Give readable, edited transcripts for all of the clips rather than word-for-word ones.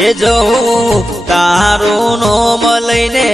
એ જવું તારું નોમ લઈને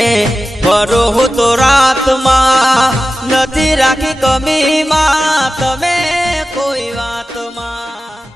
ફરો તો રાતમાં નથી રાખી કમીમાં તમે કોઈ વાતમાં.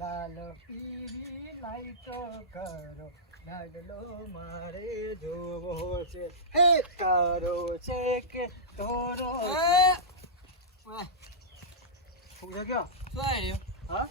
લાલ પીળી લાઈટો કરો લાડલો મારે જોવો છે હે તારો છે કે તોરો ગયો હા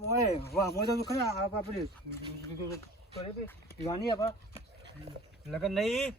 મોય વાહ મોય તો ખરા આપણે પીવાની આપા લગન નહીં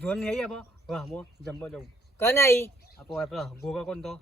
જોન નહીં આવી આપા વાહ મો જમવા જવું કનાઈ આપો આપણા ગોગા કોણ તો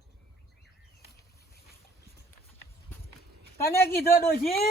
કને કીધો ડોશી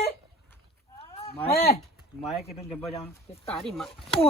હે માએ કીધું જમવા જવાનું તારી માં ઓ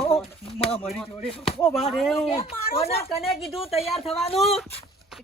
માં મરી જોડે ઓ બારે કોને કને કીધું તૈયાર થવાનું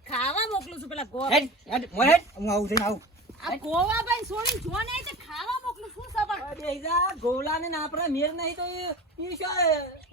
ખાવા મોકલું છું પેલા ગોવા હેડ હેડ મોય હું આવું જઈને આવું આ ગોવા ભાઈ સોની જો નહીં તે ખાવા મોકલું છું સબર અરે ઈજા ગોવલાને ના આપણા મેર નહીં તો ઈ શું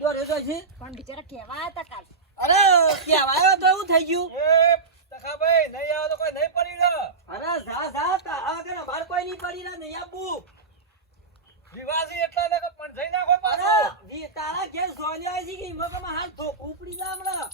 દોરે તો છે પણ બિચારા કેવા હતા કાલ અરે કેવાયો તો એવું થઈ ગયું એ તખા ભાઈ નહીં આવો તો કોઈ નહીં પડી રહ્યો અરે જા જા તારા વગર બાર કોઈ નહીં પડી રહ્યા નહીં આપું વિવાસી એટલા ને પણ જઈ નાખો અરે પાછો તારા ઘેર સોનિયા છે કે મગમાં હાલ ધોક ઉપડી જા હમણાં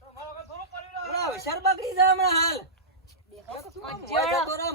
તમારો કોઈ થોડું પડી રહ્યો હમણાં હોશિયાર બગડી જા હમણાં હાલ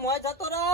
મોય જતો રહે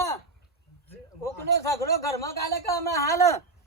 કોકનો ઝઘડો ઘરમાં કાલે કે હમણાં હાલ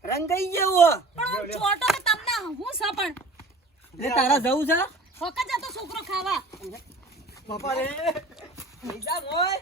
રંગાઈ જેવું પણ છોટો કે તમને હું છે પણ લે તારા જવું છે ફોકા જતો છોકરો ખાવા બાપા રે બીજા મોય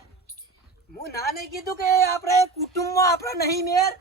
હું ના નહીં કીધું કે આપણે કુટુંબમાં આપણે નહીં મેર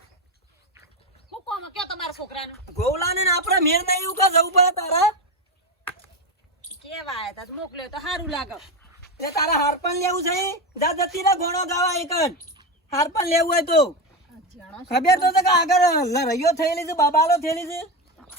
હું કોમ કયો તમારા છોકરાને ગોવલાને ને આપણે મેર નહીં એવું કે જવું પડે તારા કેવા આયા તા મોકલ્યો તો સારું લાગે તે તારા હારપણ લેવું છે જા જતી રે ઘોડો ગાવા એકન હારપણ લેવું હોય તો ખબર તો છે કે આગળ લડાઈઓ થયેલી છે બાબાલો થયેલી છે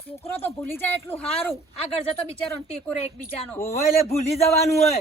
છોકરો તો ભૂલી જાય એટલું સારું આગળ જતો બિચારો ટેકો રે એકબીજાનો ઓય એટલે ભૂલી જવાનું હોય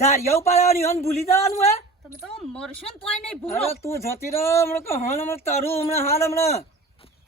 ધારિયા ઉપાડવાની હોય ને ભૂલી જવાનું હોય તમે તો મરશો ને તોય નહીં ભૂલો અરે તું જતી રહો હમણાં કે હાલ હમણાં તારું હમણાં હાલ હમણાં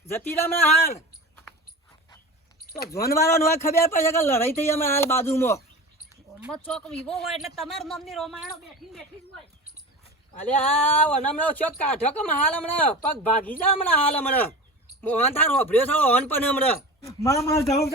જતી રહો હમણાં હાલ તો જોનવાળાનો હોય ખબર પડે કે લડાઈ થઈ હમણાં હાલ બાજુમાં ગમત ચોક વિવો હોય એટલે તમારા નામની રોમાયણો બેઠી બેઠી જ હોય અલે આ હમણાં ચોક કાઢો કે હાલ હમણાં પગ ભાગી જા હમણાં હાલ હમણાં મોહન થાર હોભર્યો છો હોન પણ હમણાં મારા જવું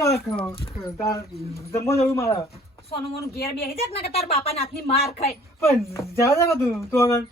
જમવા જવું મારા સોનું મોનું ઘેર બેસી જાય ને કે તાર બાપા નાથની માર ખાય પણ જા જા તું તું આગળ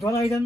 જોન આવી જાન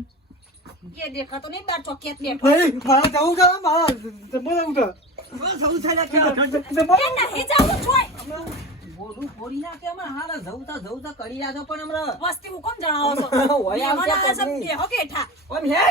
કે દેખાતો નહીં તાર ચોકિયાત બેઠો ભાઈ મારા જવું છે મારા જમવા જવું છે જવું છે કે નહીં જાવું છોય બોલું ફોડી નાખે હમણાં હાલ જવું તા કરી રાખો પણ હમણાં વસ્તી હુકમ જણાવો છો હોય મહેમાન આવશે આવ્યા છે, પછી. બેહો કે હેઠા ઓમ હે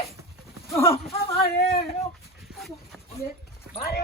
બારે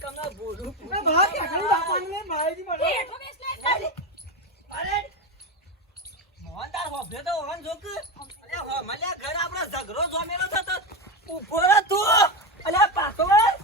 કમના બોલું એ હેઠો બેસ લે ખાલી. અરે મોહન તાર હોભે તો હોન જોક અરે હો મલ્યા ઘર આપણા ઝઘડો જોમેલો થતો ઉભો રહે તું અલે પાછો વળ.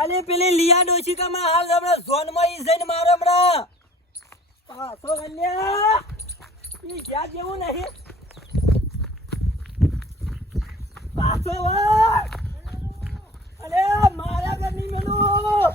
અલે પેલી લિયા ડોશી કમા હાલ હમણાં ઝોનમાં ઈ જઈને મારો હમણાં પાછો વળ્યા ઈ જ્યાં જેવું નહીં પાછો વળ. અલે મારા ઘરની મેલું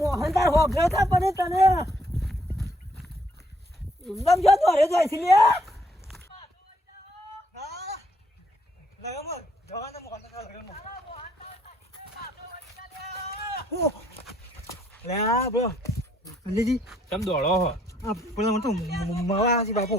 મોહન તાર હોભ્યો હતા પણ તને એકદમ જો દોરે જાય છે લે તમ દોડો હો મારા બાપુ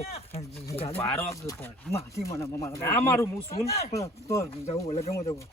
બારો પણ માથી મને મારા ના મારું હું શું તો જવું લગમ જવું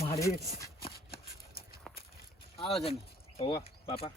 મારે આવો જમી હોવા બાપા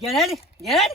ગેરેડ ગેરેડ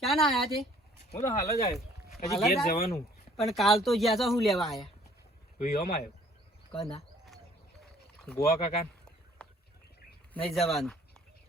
ક્યાં ના આયા તે હું તો હાલ જ આવ્યો હાલ હજી જ ઘેર આવ્યો? જવાનું પણ કાલ તો જ્યાં છો હું લેવા આયા વિયોમ આવ્યો કના ગોવા કાકા નહીં જવાનું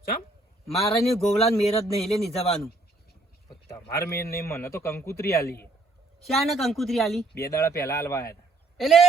ચમ મારાની ગોવલાન મેર જ નહીં લે નહીં જવાનું તમાર મેન નહીં મને તો કંકુતરી આલી શ્યાને કંકુતરી આલી 2 દાડા પહેલા આલવા આવ્યા એટલે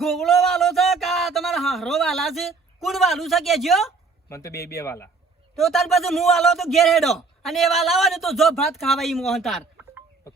ગોગળો વાલો છે કા તમારા હારો વાલા છે કોણ વાલું છે કેજો હતા મને તો બે વાલા તો તાર પાસે હું વાલો તો ઘેર હેડો અને એ વાલા આવે ને તો જો ભાત ખાવા ઈ મોહન તાર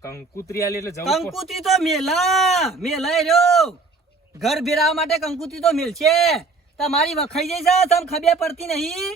કંકુતરી આલી એટલે જવું કંકુતરી તો મેલા રહ્યો ઘર ભેરાવા માટે કંકુતરી તો મેલ છે તમારી વખાઈ જાય છે તમ ખબર પડતી નહીં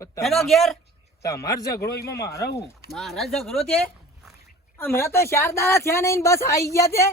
પણ હેલો ઘેર તમાર ઝઘડો એમાં મારે હું મારા ઝઘડો તે હમણાં તો 4 દાડા થયા નહીં બસ આવી ગયા તે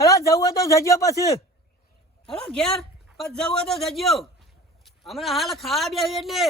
હેલો જવું હોય તો જજો પછી હેલો ઘેર પછી જવું હોય તો જજો હમણાં હાલ ખાવા બેહ્યું એટલે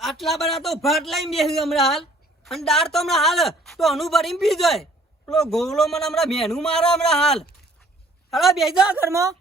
આટલા બધા તો ભાત લઈને બેહ્યું હમણાં હાલ અને દાળ તો હમણાં હાલ તો અનુભરીને પી જાય પેલો ગોવલો મને હમણાં મેનું મારે હમણાં હાલ હેલો બેસી જાઓ ઘરમાં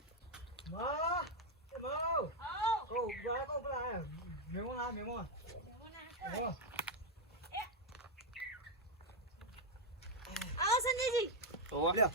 આવો સંજયજી ઓવા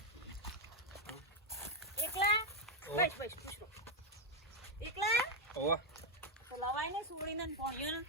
એકલા બસ પૂછો એકલા ઓવા તો લવાય ને સુવડીને ને પોણ્યો ને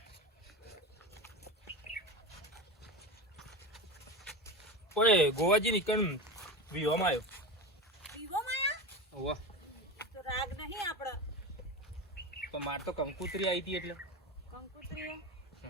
ઓય ગોવાજી નીકળ વિવામાં આવ્યો પીવો માયા ઓવા તો રાગ નહીં આપડે તો માર તો કંકુતરી આવી હતી એટલે કંકુત્રીઓ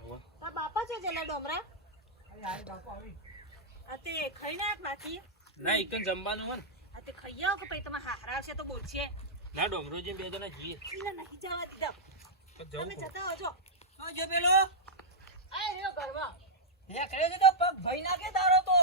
ઓવા તા બાપા છે જેલા ડોમરા આ તે ખાઈ નાખ બાકી ના એકન જમવાનું હન આ તે ખાઈ આવો કે પછી તમે હાહરા છે તો બોલશે ના ડોમરો જેમ બે જણા જઈએ એટલે નહીં જવા દીધા તો જવું તમે પડે. જતા હોજો જો પેલો આ રહ્યો ઘરમાં હે કરે છે તો પગ ભઈ નાખે તારો તો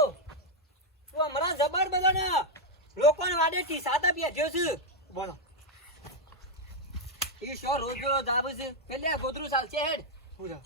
તું હમણાં જબર બધાને લોકોને વાડે ટીસાતા બેઠ્યો છે બોલો ઈ શો રોજ રોજ આવે છે એટલે આ ગોદરું ચાલશે હેડ પૂરા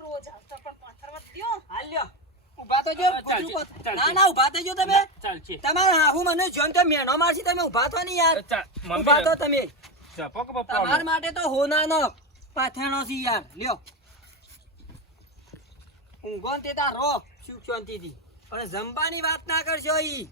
રોજ આવતા પણ પાથરવા દ્યો હાલ લ્યો ઊભા તો જો ગોદરું ચાલશે, પથ- ચાલશે. ના ના ઊભા થઈ જો તમે ચાલશે તમારે હાહુ મને જોન તો મેનો મારશી તમે ઊભા થો ને યાર ઊભા તો તમે જપો કે તમાર પપ્પા માટે તો હોનાનો પાથાણો છે યાર લ્યો ઊંઘો ને તે તાર રો સુખ શાંતિથી અને જમવાની વાત ના કરશો ઈ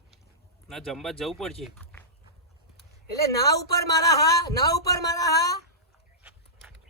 ના જમવા જવું પડશે એટલે ના ઉપર મારા હા ના ઉપર મારા હા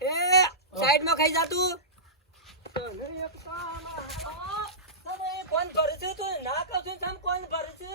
એ સાઈડ માં ખાઈ જાતું કોણ ભરે છે તું ના કહું છું તમ કોણ ભરે છે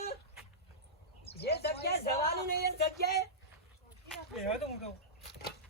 જે જગ્યાએ જવાનું નહીં એ જગ્યાએ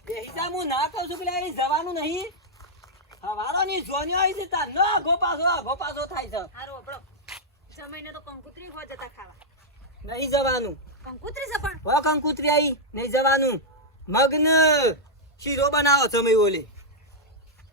બેહી જા હું ના કહું છું પેલા એ જવાનું નહીં હવારો ની જોન્યો આવી છે તાર નો આગો પાછો થાય છે હારો આપણો જમાઈને તો કંકુત્રી હો જતા ખાવા નહીં જવાનું કંકુત્રી છે પણ હો કંકુતરી આવી નહીં જવાનું મગન શીરો બનાવો સમય ઓલે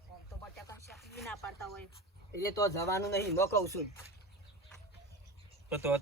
આમ તો બટાકા શાકી ના પાડતા હોય એટલે તો જવાનું નહીં નો કહું છું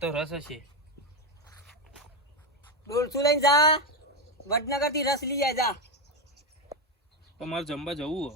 તો રસ હશે ડોલસું લઈને જા વડનગર થી રસ લઈ જા તો મારે જમવા જવું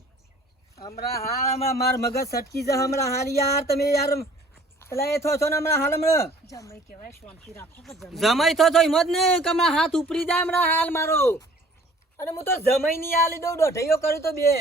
હમણાં માર મગજ સટકી જા હમણાં હાલ યાર તમે યાર પેલા એ થો છો ને હમણાં હાલ હમણાં જમાઈ કહેવાય શાંતિ રાખો કે જમાઈ જમાઈ થો છો એમ જ ને કે હમણાં હાથ ઉપરી જાય હમણાં હાલ મારો અને હું તો જમાઈ ની આલી દઉં દોઢૈયો કરું તો બે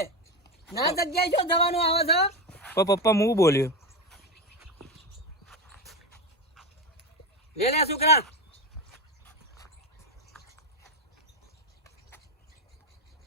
ના જગ્યાએ જો જવાનું આવે છે પણ પપ્પા હું બોલ્યો લે લે છોકરા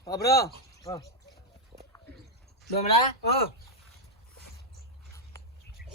અબરો ડોમડા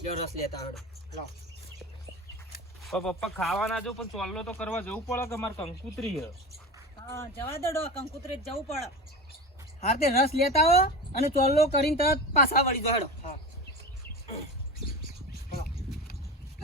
લ્યો રસ લેતા હડો પણ પપ્પા ખાવા ના જવું પણ ચોલ્લો તો કરવા જવું પડે કે મારે કંકુતરી છે હા જવા દેડો કંકુત્રી જ જવું પડે હાર તે રસ લેતા હો અને ચોલ્લો કરીને તરત પાછા વળી જો હેડો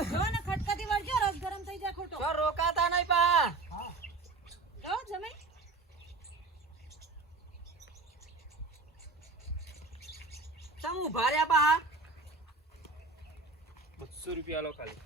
જો ને ખટકાથી વળજો રસ ગરમ થઈ જાય ખોટો જો રોકાતા નહીં પા જો જમાઈ સમ ઉભા રહ્યા પા 200 રૂપિયા લો ખાલી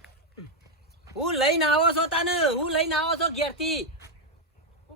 હું લઈને આવો છો તાને હું લઈને આવો છો ઘેરથી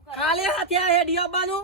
કાલે હાથે હેડિયો બાનું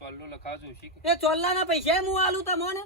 ચોલ્લો લખાવજો શીખ એ ચોલ્લાના પૈસા હું આલું તમને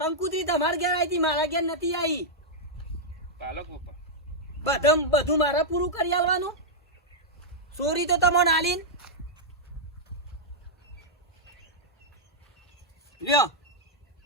કંકુતી તમારા ઘેર આવી હતી મારા ઘેર નથી આવી પાલક પપ્પા બધું મારે પૂરું કરી આલવાનું ચોરી તો તમને આલીન લ્યો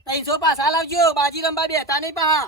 300 પાછા લાવજો બાજી રંબા બેતા નહીં પા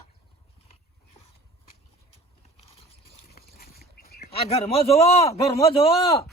આ ઘરમાં જોવો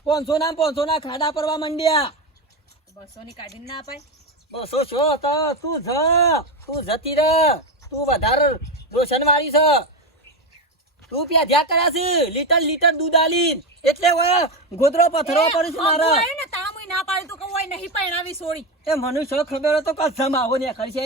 500 ના ખાડા પડવા માંડ્યા 200 ની કાઢીને ના અપાય 200 છો તો તું જતી રહે તું વધારે રોશન વાળી છે તું પ્યાધ્યા કર્યા છે લીટર દૂધ આલીન એટલે ઓય ગોદરો પથરો પડે છે મારે હોય ને તામુય ના પાડી તો કહું હોય નહીં પરણાવી સોળી એ મનુષ્ય ખબર હતો કે જમ આવો ને કરશે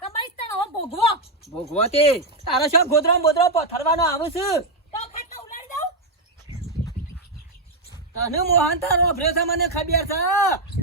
કમાઈ તને હવે ભોગવો ભોગવતે તારા શું બોદરો પથરવાનો આવે છે તો ખાટલા ઉલાડી દઉં તને મોહનથાળ વાપર્યો છે મને ખબર છે.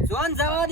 જોન જવા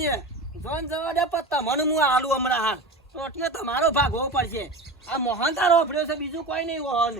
દે પણ તમને હું હાલું હમણાં હાલ રોટલીઓ તમારો ભાગવો પડશે. આ મોહનથાળ વાપર્યો છે બીજું કોઈ નહીં વહન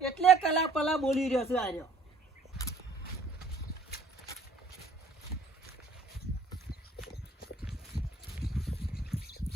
એટલે કલા પલા બોલી રહ્યો છે આર્યો.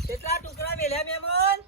કેટલા ટુકડા મેલ્યા મહેમાન?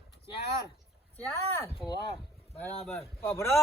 4. બરાબર. ઓભળો.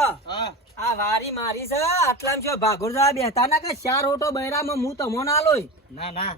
આ વારી મારી છે આટલામાં જો ભાગોળ જવા બેઠા ના કે 4 ઓટો બૈરામાં હું તમોને આલોય. ના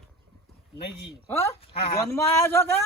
નહીં જી. હો હા. જોનમાં આવ્યો છો કે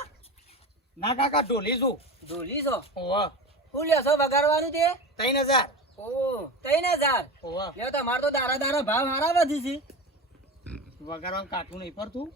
ના કાકા ઢોલી છું. ઢોલી છો? ઓવા શું લેશો વગાડવાનું તે? 3000. ઓ 3000. ઓવા લ્યો તમારે તો દારા ભાવ હારા વધી છે. વગાડવાનું કાઠું નહીં પડતું.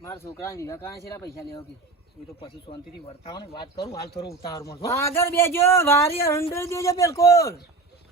મારા છોકરાને જીવા કાંઈ છેલ્લા પૈસા લેવા કે એ તો પછી શાંતિથી વર્તાવાની વાત કરું. હાલ થોડું ઉતાવળમાં છો. આગળ બેજો વારી અંદર દેજો બિલકુલ.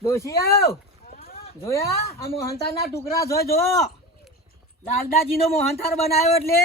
ડોશી આવ જોયા આ મોહનથાળના ટુકડા જો દાદાજીનો મોહનથાળ બનાવ્યો એટલે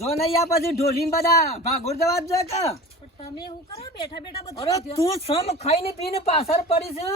જો નહીં આ પછી ઢોલીને બધા ભાગોળ જવા જ કે. પણ તમે શું કરો બેઠા બેઠા બધું અરે કીધું? તું સમ ખાઈને પીને પાછળ પડી છે.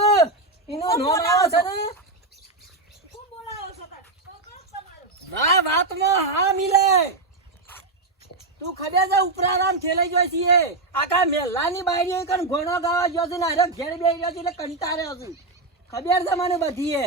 એનું નોમ આવે છે ને કોણ બોલાવો છો તાર? કોણ તમારું? ના વાતમાં હા મિલે. તું ખબર છે ઉપરારામ ખેલાઈ જોઈ છીએ આખા મેલાની બાયરી કણ ઘોણો ગાવા ગયો છે ને અરે ઘેર બેહી રહ્યો છે એટલે કંટાળ્યો છું. ખબર છે મને બધી એ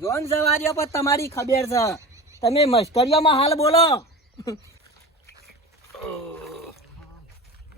જોન સવારીઓ પર તમારી ખબર છે. તમે મસ્કરીઓમાં હાલ બોલો.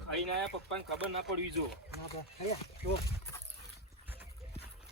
ખાઈને આયા પપ્પાને ખબર ના પડવી જો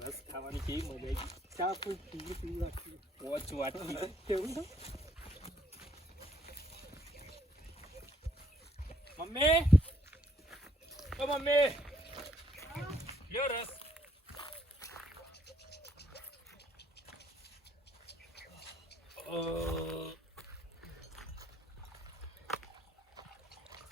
રસ ખાવાની કેવી મજા આવી. ચા પીવી પોચ વાટકી કેવું મમ્મી ઓ મમ્મી લ્યો રસ.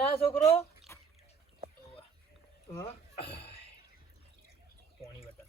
ના છોકરો પોણી વટા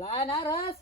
લાય ના રસ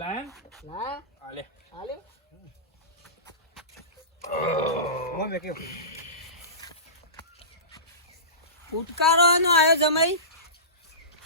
લાયન લા આલે હાલે. મમ્મી કેવું ઉટકારો નો આવ્યો જમાઈ?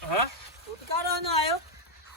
હા ઉટકારો નો આવ્યો?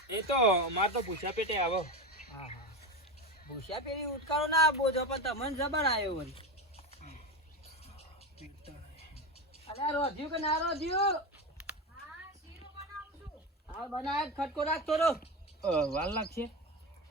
એ તો માર તો પૂછા પેટે આવો. ભૂસ્યા પેલી ઉટકારો ના બોજો પણ તમને જબર આવ્યો વળી. અરે રોધ્યું કે ના રોધ્યું? હા બનાય ખટકો રાખ થોડો. વાર લાગશે.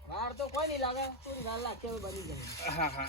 વાર તો કોઈ નહીં લાગે થોડી વાર લાગશે હવે બની જાય. હા હા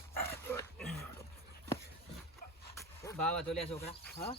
શું ભાવ હતો લે છોકરા? હા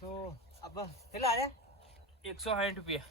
તો અબ્બા કેટલા આયા? 160 રૂપિયા.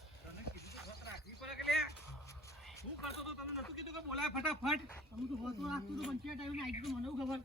હું કરતો તો તમે નતું કીધું કે બોલાય ફટાફટ. તમે તો હોતો રાખતો તો પંચાયત આવીને આવી તો મને ખબર.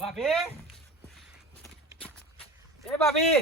ભાભી એ ભાભી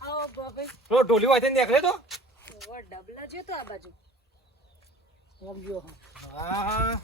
આવો બાપે. રો ઢોલી હોય તેને દેખ લે તો. ઓવો ડબલા જો તો આ બાજુ. સમજો. હા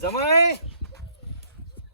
જમાઈ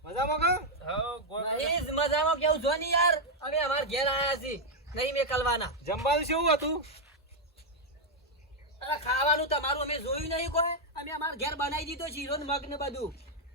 મજામાં કા? હા ગોળ ભાઈ મજામાં કેવું જો ની યાર અમે અમાર ઘેર આયા છીએ નહીં મેકલવાના. જમવાનું કેવું હતું? અરે ખાવાનું તમારું અમે જોયું નહીં કોઈ. અમે અમાર ઘેર બનાવી દીધો શીરો ને મગ ને બધું.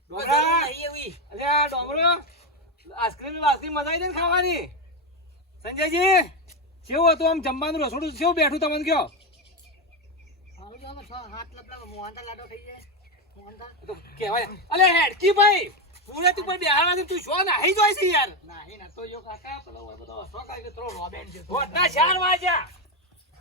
ડોંગરા! જરૂર નહીં એવી. અરે આ ડોંગરો આઈસ્ક્રીમ મજા આવી ને ખાવાની. સંજયજી કેવું હતું આમ જમવાનું રસોડું કેવું બેઠું તમને કયો? તો કહેવાય અલે હેડકી ભાઈ પૂરે તું પણ બિહારવાથી તું શો નાહી જોઈ છે યાર. નાહી ના તો જો કાકા પેલો હોય બધો શો કાઈ થોડો રોબેન છે. હોટના 4 વાગ્યા.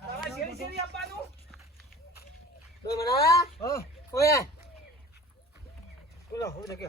તારા શેરી શેરી આપવાનું. ડોમરા ઓય બોલો હું કે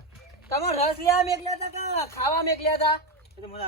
તમે રસ લેવા મેકલ્યા હતા કે ખાવા મેકલ્યા હતા? એ તો મને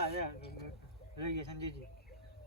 રહી ગયા સંજયજી.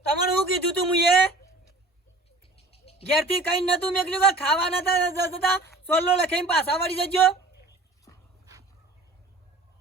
તમને હું કીધું તું મુએ ઘેરથી કઈ નતું મેકલ્યું કે ખાવા નતા જતા સોલો લખાઈને પાછા વળી જજો.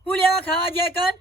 હું લેવા ખાવા જાય કર?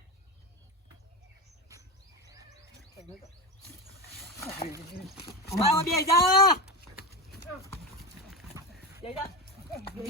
અમારો બે જા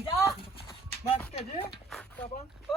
જા વાત કે છે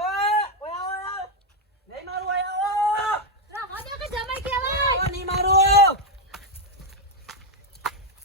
ઓય ઓય ઓય નહીં મારું ઓય આવો રમવા દો કે જમાઈ કહેવાય. નહીં મારું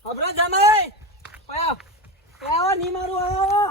હબરો જમાઈ પાયો પાયો નહીં મારું આવો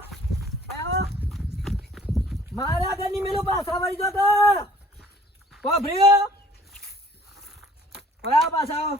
પાયો મારા ઘરની મેલું પાછા વળી જો તો વાભર્યો હવે આવો પાછા આવો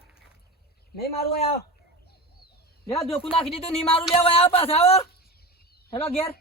નહીં મારું આવો લે જોખું નાખી દીધું નહીં મારું લેવો આવો પાછા આવો હેલો ઘેર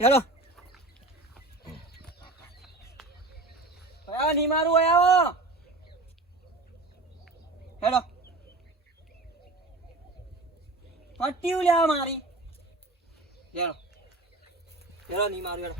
હેલો આવો નહીં મારું આવો હેલો પટ્ટી લેવા મારી હેલો હેલો નહીં મારું હેલો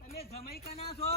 તમે જમૈકાના છો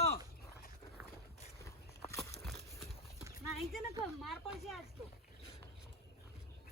નાહી છે ને માર પડશે આજ તો.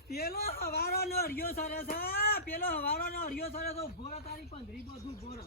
પેલો હવારો નો હરિયો સરે છે પેલો હવારો નો હરિયો સરે તો ભોરો તારી પંધરી બધું ભોરો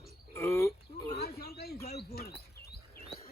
તું માર શું કઈ જોયું ભોરો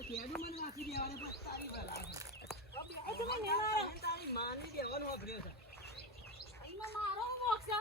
કેડું મને નાખી દેવાને પણ તારી ભલા તારી માની દેવાનો વાપર્યો છે એમાં મારો મોક્ષ છે.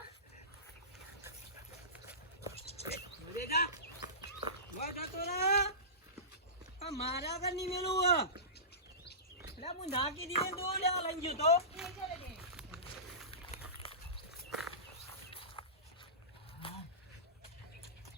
બેટા મોય જતો રે આ મારા આગળ નહીં મેલું એટલે હું નાખી દીધે તો લેવા લઈ ગયો તો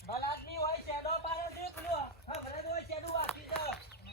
બલાદની હોય શેડો પાડે છે પેલો હમરે તો હોય શેડો વાકી છે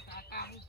કાકા હું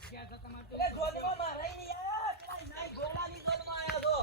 જગ્યા છે તમાર તો એટલે જોનમાં મારાઈ નહીં આયા પેલા નાઈ ગોળાની જોનમાં આયા તો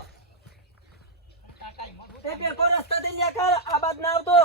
કાકા એ બેકો રસ્તા થી લે કર આ બાદ ના આવતો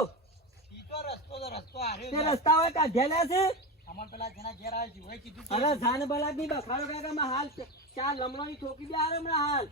ઈ તો રસ્તો હાર્યો તે રસ્તા હોય કાઢેલા છે અમન પેલા જેના ઘેર આવે છે હોય કીધું અરે જાન બલાદની બખાડો કાકા માં હાલ ચાર લમણોની ઠોકી દે આરે હમણાં હાલ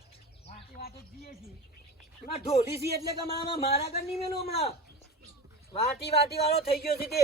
વાતો જીએ છે ના ઢોલી છે એટલે કે મારા ઘર નહીં મેલું હમણાં વાટી વાળો થઈ ગયો છે તે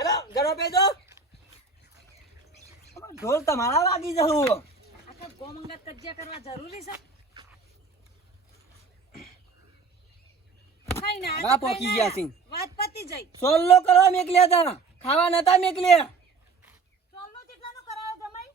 અરે ઘરો પેજો ઢોલ તમારા વાગી જવું આખા ગોમંગત કજ્જા કરવા જરૂરી છે. ખાઈ ના ના પોકી ગયા છે વાત પતી જઈ. સોલ્લો કરવા મેકલ્યા હતા ખાવા નતા મેકલ્યા સોમનો કેટલાનો કરાયો જમાઈ?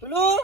પેલું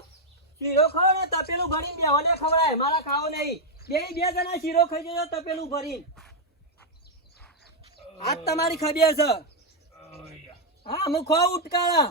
શીરો ખાવ ને તપેલું ભરીને બેવાને ખવડાય મારા ખાવો નહીં બે જણા શીરો ખાઈ જજો તપેલું ભરીને આજ તમારી ખબર છે હા હું ખો ઉટકાળા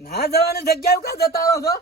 ના જવાની જગ્યા કા જતા રહો છો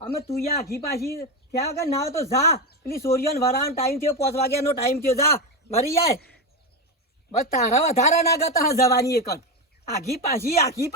અમે તું યા આઘી પાછી ત્યાં વગર ના તો જા પેલી સોરિયોન વરાનો ટાઈમ થયો 5 વાગ્યાનો ટાઈમ થયો જા મરી જાય બસ તારા વધારા ના ગતા હા જવાની એક આઘી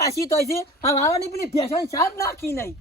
પાછી તોય છે હવારોની પેલી ભેસણ શાક નાખી નહીં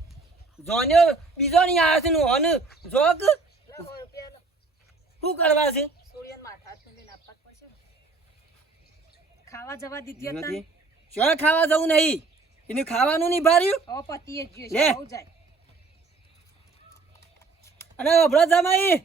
જોન્યો બીજો નહીં આવ્યો છે નું હોન જોક શું કરવા છે સોડિયન માથા લઈને આપવા પડશે. ખાવા જવા દીધી હતા. શું ખાવા જવું નહીં એનું ખાવાનું નહીં ભાર્યું હવે પતિએ જ લે. ગયો છે. જાય અને અભળો જમાઈ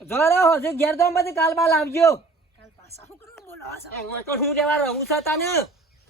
જોરા હોજે ઘેર તો પછી કાલ બાલ આવજો કાલ પાછા શું કરવા બોલાવા છો? હું રેવા રહું છું તને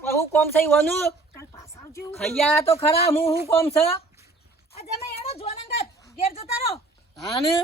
હું કોમ સહી વનું કાલ પાછા આવજો. ખૈયા તો ખરા હું કોમ છે આ જમાઈ આનો જોનંગત ઘેર જતા રહો. હા ને